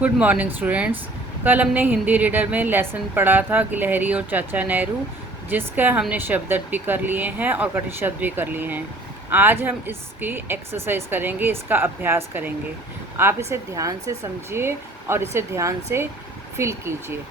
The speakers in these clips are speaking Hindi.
Good morning students. कल हमने हिंदी रीडर में लेसन पढ़ा था गिलहरी और चाचा नेहरू, जिसका हमने शब्द अर्थ भी कर लिए हैं और कठिन शब्द भी कर लिए हैं। आज हम इसकी एक्सरसाइज करेंगे, इसका अभ्यास करेंगे। आप इसे ध्यान से समझिए और इसे ध्यान से फिल कीजिए।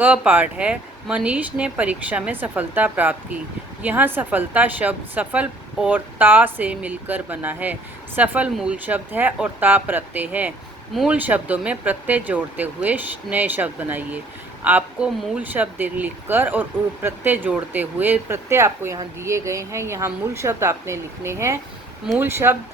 क पार्ट है, मनीष ने परीक्षा में सफलता प्राप्त की। यहाँ सफलता शब्द सफल और ता से मिलकर बना है। सफल मूल शब्द है और ता प्रत्यय है। मूल शब्दों में प्रत्यय जोड़ते हुए नए शब्द बनाइए। आपको मूल शब्द लिखकर और प्रत्यय जोड़ते हुए, प्रत्यय आपको यहाँ दिए गए हैं, यहाँ मूल शब्द आपने लिखने हैं। मूल शब्द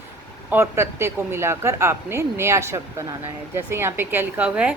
और प्रत्यय को मिलाकर आपने नया शब्द बनाना है। जैसे यहाँ पे क्या लिखा हुआ है,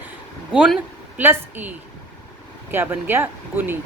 गुण प्लस ई क्या बन गया, गुनी।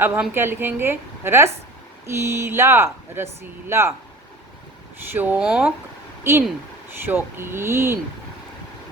अब हम क्या लिखेंगे, रस ईला, रसीला। शौक इन, शौकीन।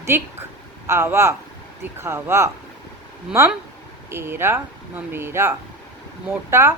दिख आवा, दिखावा। मम एरा, ममेरा। मोटा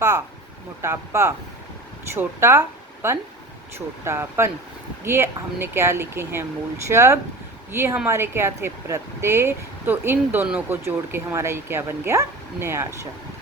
पा, मोटापा। छोटापन, छोटापन। ये हमने क्या लिखे हैं, मूल शब्द। ये हमारे क्या थे, प्रत्यय। तो इन दोनों को जोड़ के हमारा ये क्या बन गया, नया शब्द।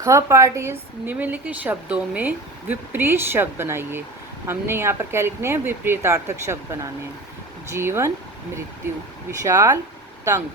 ख पार्ट इज, निम्नलिखित शब्दों में विपरीत शब्द बनाइए। हमने यहाँ पर क्या लिखने हैं, विपरीतार्थक शब्द बनाने हैं। जीवन, मृत्यु। विशाल, तंग।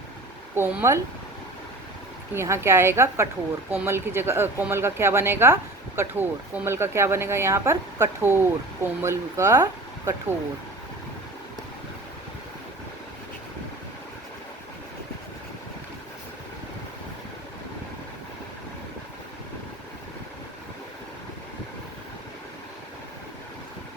कोमल, यहाँ क्या आएगा, कठोर। कोमल की जगह कोमल का क्या बनेगा, कठोर। कोमल का क्या बनेगा यहाँ पर, कठोर। कोमल का कठोर।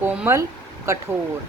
कोमल, कठोर।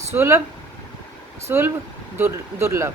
सुलभ, सुलभ, दुर्लभ।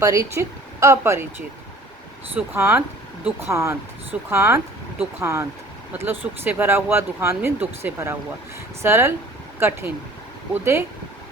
परिचित, अपरिचित। सुखांत, दुखांत। सुखांत, दुखांत मतलब सुख से भरा हुआ, दुखांत में दुख से भरा हुआ। सरल, कठिन। उदय,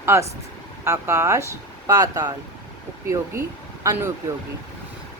अस्त। आकाश, पाताल। उपयोगी, अनुपयोगी।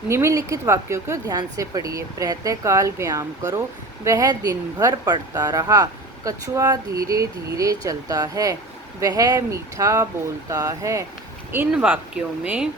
निम्नलिखित वाक्यों को ध्यान से पढ़िए। प्रातःकाल व्यायाम करो, वह दिन भर पढ़ता रहा। कछुआ धीरे धीरे चलता है, वह मीठा बोलता है। इन वाक्यों में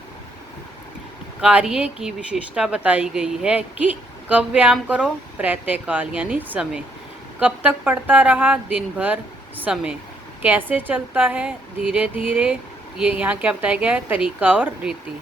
कार्य की विशेषता बताई गई है कि कब व्यायाम करो, प्रातःकाल यानी समय। कब तक पढ़ता रहा, दिन भर, समय। कैसे चलता है, धीरे धीरे। ये यहाँ क्या बताया गया है, तरीका और रीति।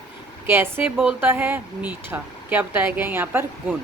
कैसे बोलता है, मीठा। क्या बताया गया है यहाँ पर, गुण।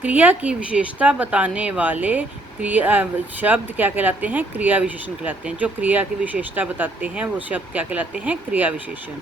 क्रिया की विशेषता बताने वाले शब्द क्या कहलाते हैं, क्रिया विशेषण कहलाते हैं। जो क्रिया की विशेषता बताते हैं वो शब्द क्या कहलाते हैं, क्रिया विशेषण।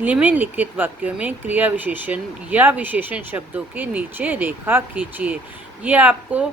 निम्नलिखित वाक्यों में क्रिया विशेषण या विशेषण शब्दों के नीचे रेखा खींचिए। ये आपको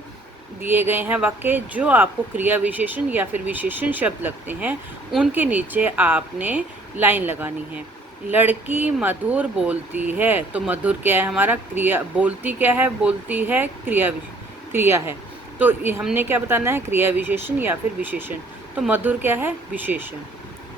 दिए गए हैं वाक्य, जो आपको क्रिया विशेषण या फिर विशेषण शब्द लगते हैं उनके नीचे आपने लाइन लगानी है। लड़की मधुर बोलती है, तो मधुर क्या है हमारा, क्रिया। बोलती क्या है, बोलती है क्रिया है। तो हमने क्या बताना है, क्रिया विशेषण या फिर विशेषण। तो मधुर क्या है, विशेषण।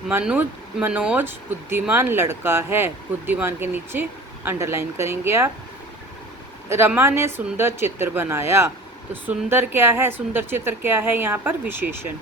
मनोज बुद्धिमान लड़का है, बुद्धिमान के नीचे अंडरलाइन करेंगे आप। रमा ने सुंदर चित्र बनाया, तो सुंदर क्या है, सुंदर चित्र क्या है यहाँ पर, विशेषण।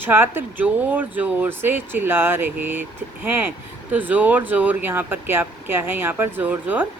छात्र जोर जोर से चिल्ला रहे हैं, तो जोर जोर यहाँ पर क्या क्या है, यहाँ पर जोर जोर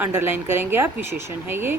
अंडरलाइन करेंगे आप, विशेषण है ये।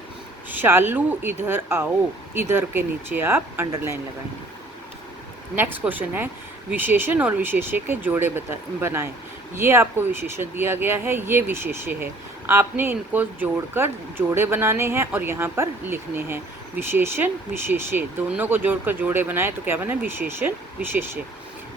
शालू इधर आओ, इधर के नीचे आप अंडरलाइन लगाएंगे। नेक्स्ट क्वेश्चन है, विशेषण और विशेष्य के जोड़े बनाएं। ये आपको विशेषण दिया गया है, ये विशेष्य है। आपने इनको जोड़कर जोड़े बनाने हैं और यहाँ पर लिखने हैं। विशेषण, विशेष्य दोनों को जोड़कर जोड़े बनाए तो क्या बना, विशेषण, विशेष्य।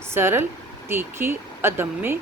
सरल, तीखी, अदम्य।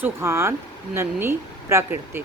सुखांत, नन्ही, प्राकृतिक।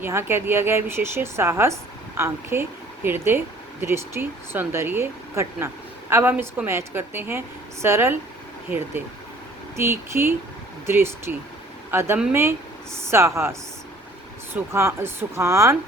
यहाँ क्या दिया गया है, विशेष्य। साहस, आंखें। हृदय, दृष्टि, सौंदर्य, घटना। अब हम इसको मैच करते हैं। सरल, हृदय। तीखी, दृष्टि। अदम्य, साहस। सुखांत,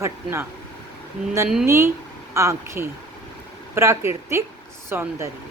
घटना। नन्ही, आँखें। प्राकृतिक, सौंदर्य।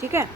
ठीक है।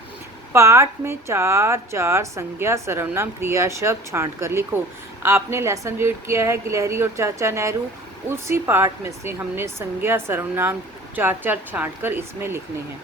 पाठ में 4 संज्ञा सर्वनाम क्रिया शब्द छांट कर लिखो। आपने लेसन रीड किया है गिलहरी और चाचा नेहरू, उसी पाठ में से हमने संज्ञा सर्वनाम 4 छांट कर इसमें लिखने हैं।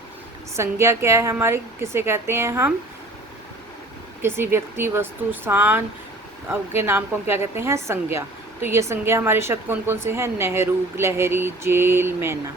संज्ञा क्या है हमारी, किसे कहते हैं हम, किसी व्यक्ति, वस्तु, स्थान के नाम को हम क्या कहते हैं? संज्ञा। तो ये संज्ञा हमारे शब्द कौन कौन से हैं? नेहरू, गिलहरी, जेल, मैना।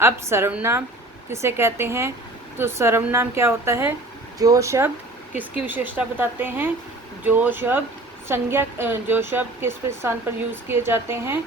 अब सर्वनाम किसे कहते हैं? तो सर्वनाम क्या होता है? जो शब्द किसकी विशेषता बताते हैं? जो शब्द संज्ञा, जो शब्द किस स्थान पर यूज़ किए जाते हैं,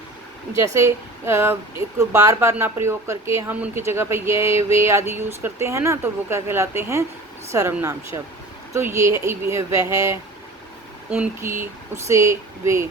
जैसे एक बार बार ना प्रयोग करके हम उनकी जगह पर ये, वे आदि यूज़ करते हैं ना, तो वो क्या कहलाते हैं? सर्वनाम शब्द। तो ये वह, उनकी, उसे, वे।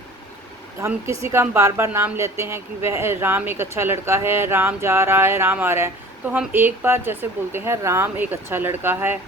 हम किसी का हम बार बार नाम लेते हैं कि वह राम एक अच्छा लड़का है, राम जा रहा है, राम आ रहा है, तो हम एक बार जैसे बोलते हैं राम एक अच्छा लड़का है,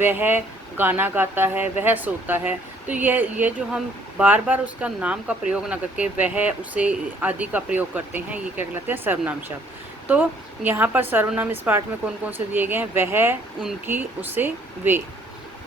वह गाना गाता है, वह सोता है, तो ये जो हम बार बार उसका नाम का प्रयोग ना करके वह, उसे आदि का प्रयोग करते हैं, ये क्या कहलाते हैं? सर्वनाम शब्द। तो यहाँ पर सर्वनाम इस पाठ में कौन कौन से दिए गए हैं? वह, उनकी, उसे, वे।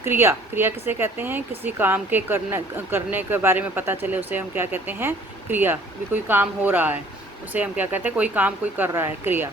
क्रिया, क्रिया किसे कहते हैं? किसी काम के करने के बारे में पता चले उसे हम क्या कहते हैं? क्रिया। भी कोई काम हो रहा है उसे हम क्या कहते हैं? कोई काम कोई कर रहा है, क्रिया।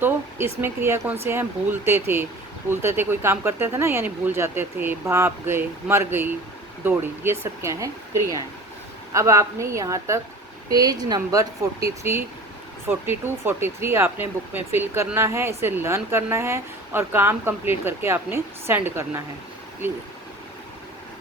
तो इसमें क्रिया कौन से हैं? भूलते थे, भूलते थे, कोई काम करते थे ना, यानी भूल जाते थे, भाप गए, मर गई, दौड़ी, ये सब क्या हैं? क्रियाएं। अब आपने यहाँ तक पेज नंबर 43, 42, 43 आपने बुक में फिल करना है, इसे लर्न करना है और काम कंप्लीट करके आपने सेंड करना है।